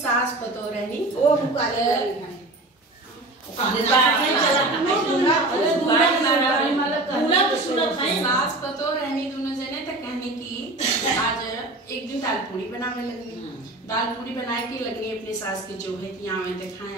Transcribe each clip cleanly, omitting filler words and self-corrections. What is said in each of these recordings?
सास पतो रहनी सास पतो रहनी दोनों जने तो कहने की आज एक दिन दाल पूड़ी बनाने लगनी। दाल पूड़ी बनाए के लगनी अपने सास के जो है कि आवे दिखाए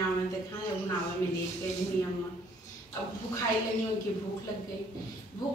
बनावे में लेट गई धुनी अम्मा। अब भूखाई लगी उनकी भूख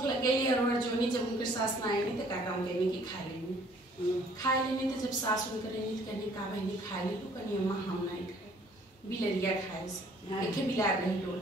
लग गई और जो नहीं जब उनके सास ना आए नहीं तो काका लेने की खा लेनी तो जब सास उनकर नहीं तो कहने का बहनी खा ली तो कहनी अम्मा हम नहीं खाए बिलरिया खाए देखे बिलार रही डोल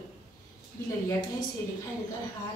बिलरिया कहे से दिखा इनकर हार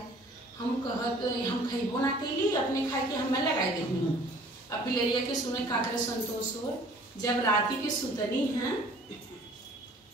हम कहत हम खइबो ना कैली अपने खाए के हमें लगाए देनी। अब बिलरिया के सुने काकर संतोष हो जब राती के सुतनी है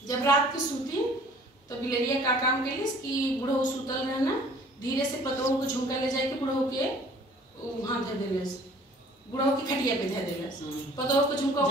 जब रात के सूती तो बिलरिया का काम कैली कि बूढ़ो सुतल रहना धीरे से पतों को झुमका ले जाए के बूढ़ो के वहाँ धर देने बूढ़ो की खटिया पे धर देले पतों को झुमका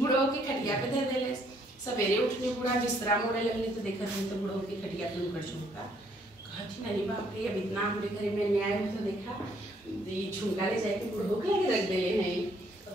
बूढ़ो की खटिया पे धर देले। सवेरे उठने बूढ़ा बिस्तरा मोड़े लगने तो देखा तो बूढ़ो की खटिया पे उनका झुमका कहती नहीं बाप रे अब इतना हमारे घर में न्याय हो तो देखा झुमका ले जाके बूढ़ो के लगे रख देले हैं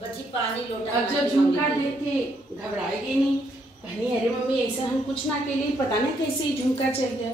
बच्ची पानी लोटा। अब जब झुमका लेके घबराएगी नहीं कहनी अरे मम्मी ऐसा हम कुछ ना के लिए पता नहीं कैसे ही झुमका चल गया।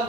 अब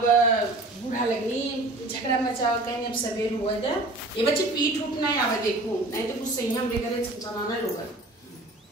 बूढ़ा लगनी झगड़ा मचाओ कहने अब सवेर हुआ जा ये बच्चे पीठ उठना आवे देखो नहीं तो कुछ सही हम लेकर चलाना लोग।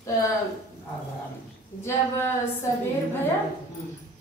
तो जब सवेर भया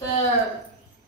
तो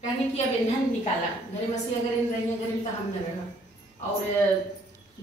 कहने की अब इन्हन निकाला घरे मसी अगर इन रही अगर तो हम न रहा और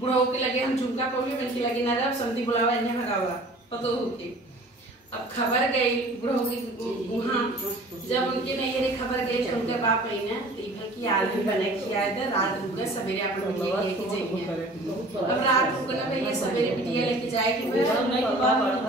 बुढ़ो के लगे हम झुमका पौले बल्कि लगे ना रहा संती बुलावा इन्हें भगावा पतो होके। अब खबर गई बुढ़ो की वहाँ जब उनके नैहरे खबर गई तो उनके बाप आई ना तो इधर की आलू बना के आए थे रात रुके सवेरे अपन बिटिया लेके जाएंगे। अब रात रुकना भैया सवेरे बिटिया लेके जाएगी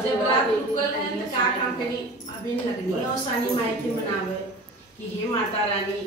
जब रात रुकल है तो क्या काम करी अभी लगनी और सानी माई के मनावे कि हे माता रानी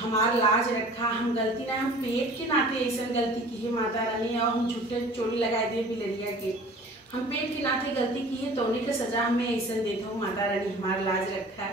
हमार लाज रखा हम गलती ना हम पेट के नाते ऐसा गलती की है माता रानी और हम झूठे चोरी लगाए दिए बिलरिया के हम पेट के नाते गलती की है तो उन्हीं का सजा हमें ऐसा देता हूँ माता रानी हमार लाज रखा।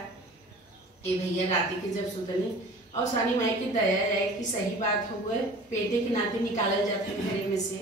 ये भैया राती के जब सुतनी और सानी माई की दया है कि सही बात हो गए पेटे के नाते निकालल जाते हैं घरे में से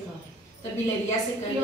तो बिलरिया से कही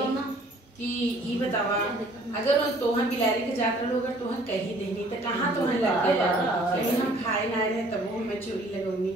कि ये बतावा अगर तोहर बिलारी के जात रहो अगर तोहर कही देनी तो कहाँ तोहर लग गया कहीं हम खाए ना रहे तब वो हमें चोरी लगौनी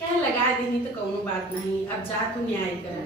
कह लगा देनी तो कौनो बात नहीं अब जा तू न्याय कर।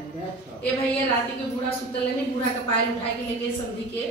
ए भैया राती के बूढ़ा सुतल रहनी बूढ़ा का पायल उठा के लेके समझी के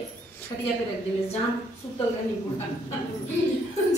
खटिया पे रख देने जहाँ सुतल रहनी बूढ़ा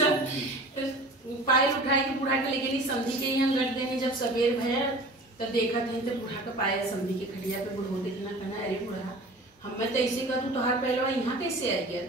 जब पायल उठाए के बूढ़ा के लेके समझी के यहाँ लट देनी जब सवेर भया तब देखा थे तो बूढ़ा का पायल समझी के खटिया पे बूढ़ो देखना कहना अरे बूढ़ा हमें तो ऐसे कहूँ तुहार पहलवा यहाँ कैसे आ गया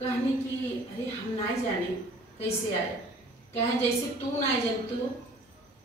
कहने की अरे हम ना जाने कैसे आया कहे जैसे तू ना जानतू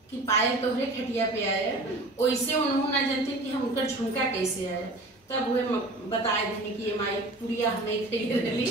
कि पायल तोहरे खटिया पे आया वैसे उन्होंने ना जानते कि हम उनका झुमका कैसे आया तब वो बताए देने की ये माई पूरिया हमें खरीद रही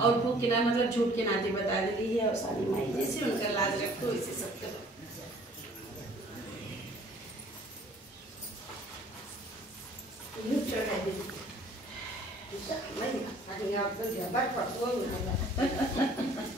और वो के ना मतलब झूठ के नाते बता रही है और सारी माई जैसे उनका लाज रखो वैसे सब करो।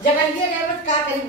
जगह क्या करी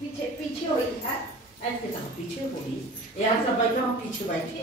पीछे पीछे हो रही है ऐसे कहाँ पीछे हो रही यहाँ सब बैठे हम पीछे बैठे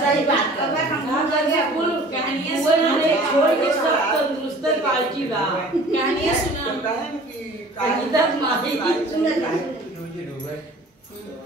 सही बात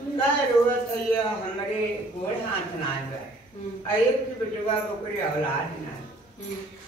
कहानियाँ हमारे गोड़ हाथ ना एक की बेटवा बकरी औलाद ना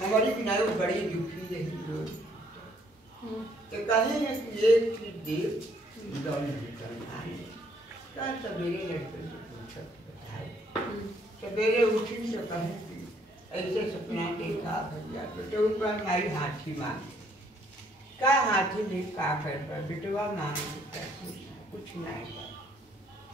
हमारी बिना बड़ी दुखी रही तो कहे न कि एक चीज देव क्या सवेरे लड़के से पूछा बताए सवेरे उठी तो कहे कि ऐसे सपना देखा भैया बेटे ऊपर मारी हाथी मांगी का हाथी ने का कर पर बेटवा मांगी कुछ नहीं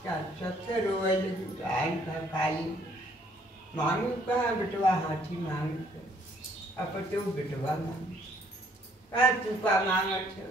क्या सबसे रोए लगी गाय का काली मांगू कहा बेटवा हाथी मांग अब तो बेटवा मांग का चुपा मांगत है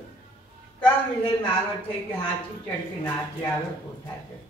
का मिले मांगत है कि हाथी चढ़ के नाचे आवे कोठा चढ़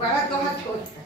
बड़ा कहा छोटा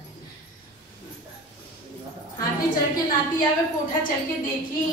हाथी चढ़ के नाती आवे कोठा चल के देखी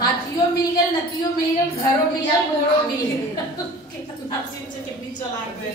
हाथियों मिल गए नतियों मिल गए घरों मिल गए घोड़ों मिल गए कितना से कितनी चला गए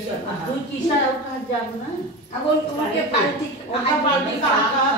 दो किसा का जब ना अब उनके पार्टी का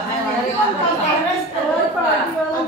है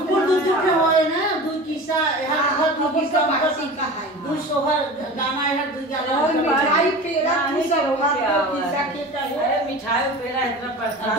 कुल दूसरे के होए ना दो किसा यहाँ हर दो किसा पार्टी का है दो सोहर गाना है दो गाना मिठाई पेड़ा की सब बात किसा के का अरे मिठाई पेड़ा इतना प्रसाद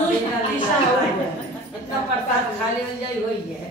इतना प्रसाद खा ले जाई होई है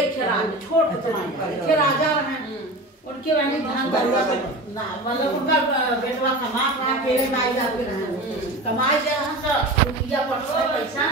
एक छोटे राजा हैं उनके वाली धान दरुआ ना मतलब उनका बेटवा कमा के माई जाके कमाई से हम रुपया पड़ता पैसा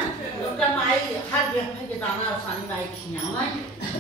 उनका माई हर बेफे के दाना आसानी माई खियावे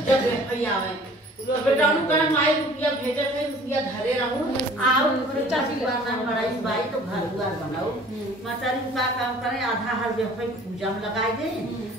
जब बेफे आवे तो बेटा उनका माई रुपया भेजे थे रुपया धरे रहूं आओ बेटा की बात ना बड़ाई बाई तो घर द्वार बनाओ मातारी का काम करे आधा हर बेफे पूजा में लगाई दे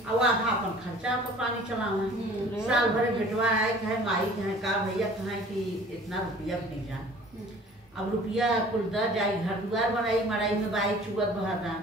और आधा अपन खर्चा पर पानी चलावे साल भर बेटवा आए कहे माई कहे का भैया कहे कि इतना रुपया नहीं जान अब रुपया कुल द जाए घर द्वार बनाई मड़ाई में बाई चुअत बहादा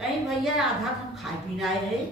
कहीं भैया आधा हम खाए पीना आए है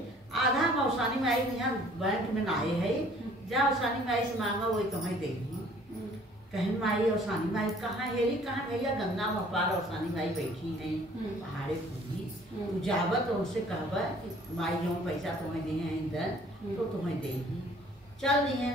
आधा मौसानी में आई यहाँ बैंक में आए है जा औसानी माई से मांगा वही तुम्हें देगी कहीं माई औसानी माई कहाँ हेरी कहाँ भैया गंगा में पार औसानी माई बैठी है पहाड़े पूरी तू जावत तो उनसे कहबा कि माई जो पैसा तुम्हें दिए हैं इधर तो तुम्हें देगी चल दी है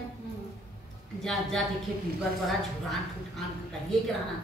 जा जा देखे पीपर पड़ा झुरान ठुठान कहिए के रहा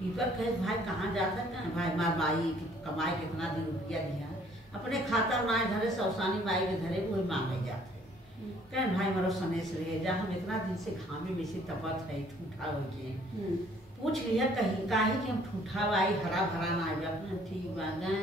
पीपर कहे भाई कहाँ जाता है भाई माँ माई कमाए कितना दिन रुपया दिया अपने खाता ना धरे सौसानी माई के धरे वही मांगे जाते कहे भाई मरो सनेस रहे जा हम इतना दिन से घामे में से तपत है ठूठा हो के पूछ लिया कहीं काहे कि हम ठूठा आई हरा भरा ना आया ठीक बा गए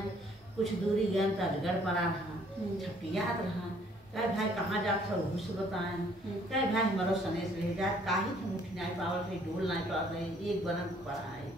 कुछ दूरी गए तो अजगर पड़ा रहा छपियात रहा कहे भाई कहाँ जाता वो से बताए कहे भाई हमारो सनेस रह जाए काहे हम उठ नहीं पावत है डोल नहीं पावत है एक बरन पड़ा है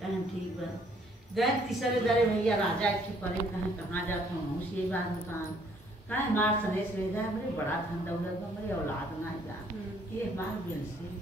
कहे ठीक बा गए तीसरे दरे भैया राजा की परे कहे कहाँ जाता हूँ ये बात बताए कहे हमारा सनेस रह जाए मेरे बड़ा धन दौलत मेरी औलाद ना जा ये हमारे दिल से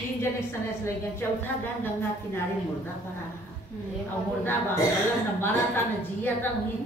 3 जने सनेस रह गए चौथा गए गंगा किनारे मुर्दा पड़ा रहा और मुर्दा बाबा न मरा था न जिया था वहीं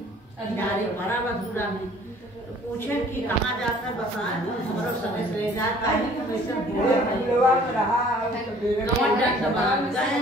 किनारे बड़ा बधूरा में पूछे कि कहाँ जाता बताए हमारा सनेस रह जाए काहे कि वैसे बुलवा में रहा कौन जाता गए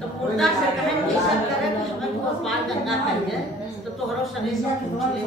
तो मुर्दा से कहे कैसा करे कि हमें तो पार गंगा कर गए तो तोहरो सनेस पूछ ले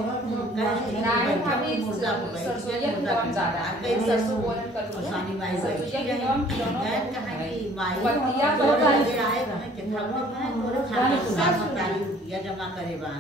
कहे भाभी मुर्दा को सरसों बहुत ज्यादा है सरसों बोलन कर सानी माई सरसों के हम कहे कि माई पतिया तो लगे आए कहे कितना में तोरे खाने को सरकारी रुपया जमा करे बा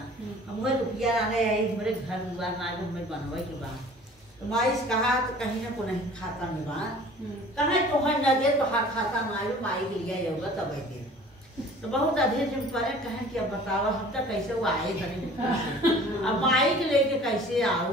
हम वो रुपया लाने आई मेरे घर द्वार ना में बनवे के बा तो माई से कहा तो कहीं ना को नहीं खाता में बा कहे तो है न दे तो हर खाता माई माई के लिए होगा तब दे तो बहुत अधीर दिन परे कहें कि अब बताओ हम तक कैसे वो आए धने अब माई के लेके कैसे आओ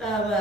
तब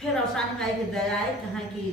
फिर औसानी माई के दया आए कहें कि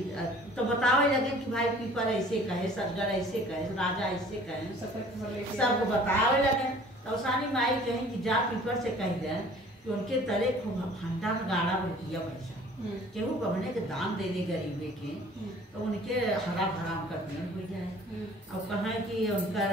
तो बतावे लगे कि भाई पीपर ऐसे कहे सदगढ़ ऐसे कहे राजा ऐसे कहे सब बतावे लगे तो औसानी माई कहें कि जा पीपर से कह दे कि उनके तले खूब भंडा में गाड़ा किया पैसा केहू बहने के दान दे दे गरीबे के तो उनके हरा भरा उनका पेड़ हो जाए अब कहा कि उनका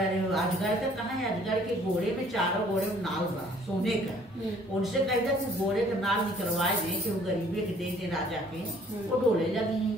अजगर का कहा है अजगर के घोड़े में चारों घोड़े में नाल बा सोने का उनसे कह दे कि घोड़े का नाल निकलवाए दे कि वो गरीबे के दे दे राजा के वो डोले लगी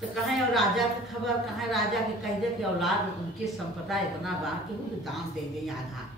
तो कहे और राजा की खबर कहा राजा के कह दे कि औलाद उनकी संपदा इतना बा कि वो दान दे दे आधा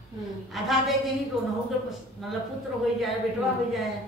आधा दे दे ही तो मतलब पुत्र हो जाए बेटवा हो जाए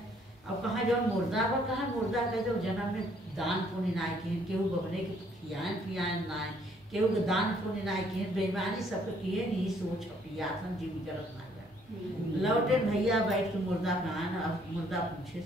अब कहाँ जो मुर्दा पर कहा मुर्दा कह जो जन्म में दान पुण्य नाय के केहू बबने के खियान पियान नाय केहू के दान पुण्य नाय के बेईमानी सब किए नहीं सोच पियासन जीवी गलत ना जाए लौटे भैया बैठ के मुर्दा कहा ना मुर्दा पूछे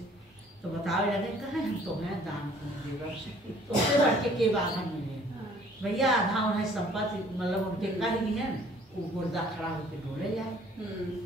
तो बतावे लगे कहे हम तो हैं दान पुण्य देवर तो उससे बढ़ के बात हम मिले भैया आधा उन्हें संपत्ति मतलब उनके कह ही है वो मुर्दा खड़ा होकर डोले जाए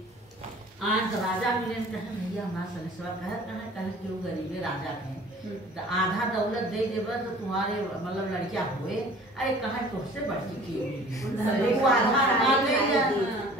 आज राजा मिले कहे भैया हमारा सनेश्वर कहे क्यों गरीबे राजा के तो आधा दौलत दे देव तो तुम्हारे मतलब लड़किया हुए अरे कहे तुझसे बढ़ के क्यों वो आधा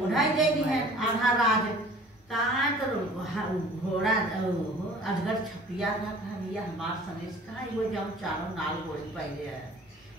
उन्हें दे दी है आधा राज कहा तो घोड़ा अजगर छपिया था कहा भैया हमारा सनेश कहा वो जब चारों नाल घोड़ी पहले है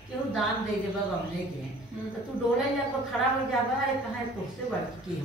क्यों दान दे देगा गमले के तो तू डोले जाकर खड़ा हो जाएगा अरे कहा तुझसे बढ़ के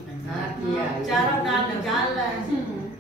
चारों नाल निकाल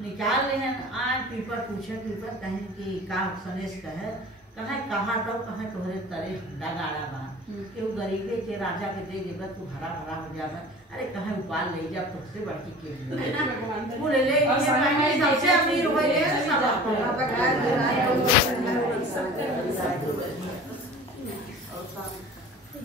निकाल ले आज पीपर पूछे पीपर कहें कि का सनेश कहे कहा तो कहे तोहरे तरे डगाड़ा बा कि वो गरीबे के राजा के दे देबा तू हरा भरा हो जाबा अरे कहे उपाल ले जा तुझसे बढ़ के वो ले ले ये पानी सबसे अमीर हो गए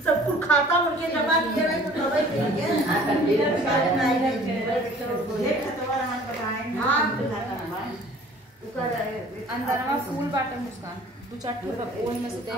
सब कुछ खाता उनके जमा किए रहे तो दवाई दे गए हां अंदर में फूल बाटे मुस्कान दो चार ठो ओही में से दे